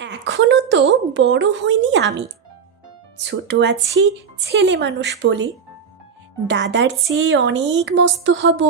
এখনো তো বড় হইনি আমি, ছোট আছি ছেলে মানুষ বলে। দাদার চেয়ে অনেক মস্ত হব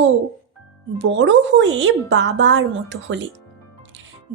বড় হয়ে বাবার মতো হলে।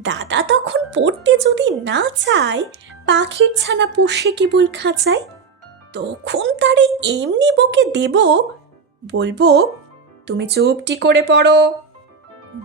দাদা তখন পড়তে যদি না চায়, পাখির ছানা পোষে কেবল খাঁচায়, তখন তারে এমনি বকে দেব, বলবো তুমি চুপটি করে পড়ো,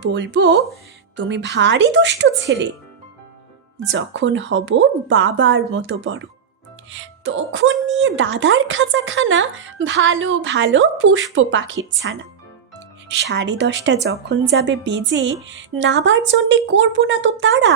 বলবো তুমি ভারী দুষ্টু ছেলে। যখন হব বাবার মতো বড়, তখন নিয়ে দাদার খাঁচাখানা ভালো ভালো পুষ্প পাখির ছানা। 10:30 যখন যাবে বেজে, নাবার জন্যে করবো না তো তারা,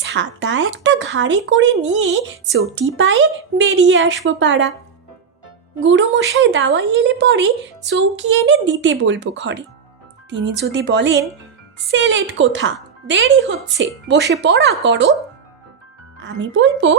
ছাতা একটা ঘাড়ে করে নিয়ে চটি পায়ে বেরিয়ে আসবো পাড়া। গুরুমশাই দাওয়াই এলে পরে চৌকি এনে দিতে বলবো ঘরে। তিনি যদি বলেন সেলেট কোথা, দেরি হচ্ছে, বসে পড়া করো, আমি বলবো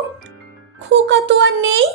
খোকা তো আর নেই,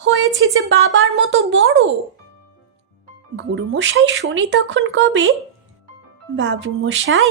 হয়েছে যে বাবার মতো বড়। গুরুমশাই শুনি তখন কবে, বাবু মশাই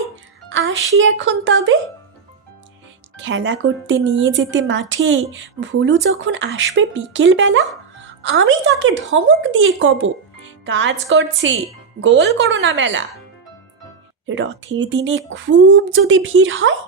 আসি এখন তবে। খেলা করতে নিয়ে যেতে মাঠে ভুলু যখন আসবে বিকেল বেলা, আমি তাকে ধমক দিয়ে কব, কাজ করছি, গোল করো না মেলা। রথের দিনে খুব যদি ভিড় হয়,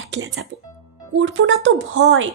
একলা যাব, করবো না তো ভয়।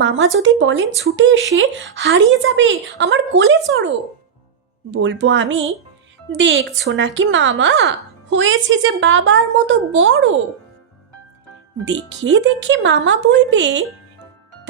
মামা যদি বলেন ছুটে এসে, হারিয়ে যাবে আমার কোলে চড়ো, বলবো আমি, দেখছো নাকি মামা, হয়েছে যে বাবার মতো বড়। দেখে দেখে মামা বলবে,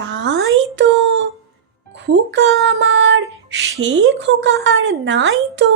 তাই তো, খোকা আমার সে খোকা আর নাই তো।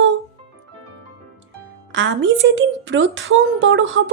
আমি যেদিন প্রথম বড় হব,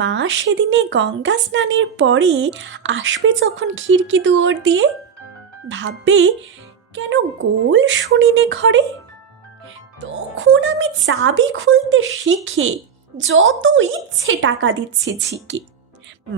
মা সেদিনে গঙ্গা স্নানের পরে আসবে যখন খিড়কি দুয়ার দিয়ে, ভাববে কেন গোল শুনিনে ঘরে। তখন আমি চাবি খুলতে শিখে যত ইচ্ছে টাকা দিচ্ছি ঝিকে।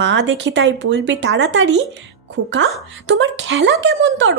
মা দেখে তাই বলবে তাড়াতাড়ি, খোকা তোমার খেলা কেমন তর।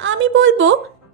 আমি বলবো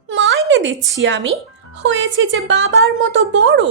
মাইনে দিচ্ছি আমি, হয়েছে যে বাবার মতো বড়।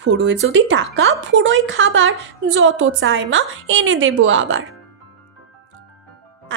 ফুরোয় যদি টাকা, ফুরোয় খাবার, যত চায় মা এনে দেব আবার।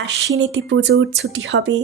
আশ্বিনেতে পুজোর ছুটি হবে,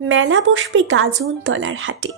মেলা বসবে গাজন তলার হাটে।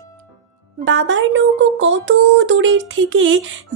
বাবার নৌকো কত দূরের থেকে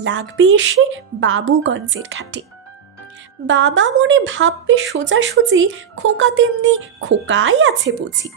লাগবে এসে বাবুগঞ্জের ঘাটে। বাবা মনে ভাববে সোজাসুজি, খোকা তেমনি খোকাই আছে বুঝি।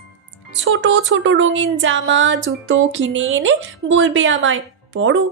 ছোট ছোট রঙিন জামা জুতো কিনে এনে বলবে আমায় পড়ো।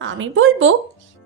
আমি বলবো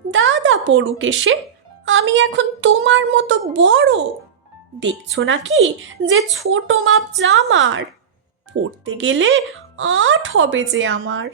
দাদা পড়ুক এসে, আমি এখন তোমার মতো বড়। দেখছো নাকি যে ছোট মাপ জামার, পড়তে গেলে 8 হবে যে আমার।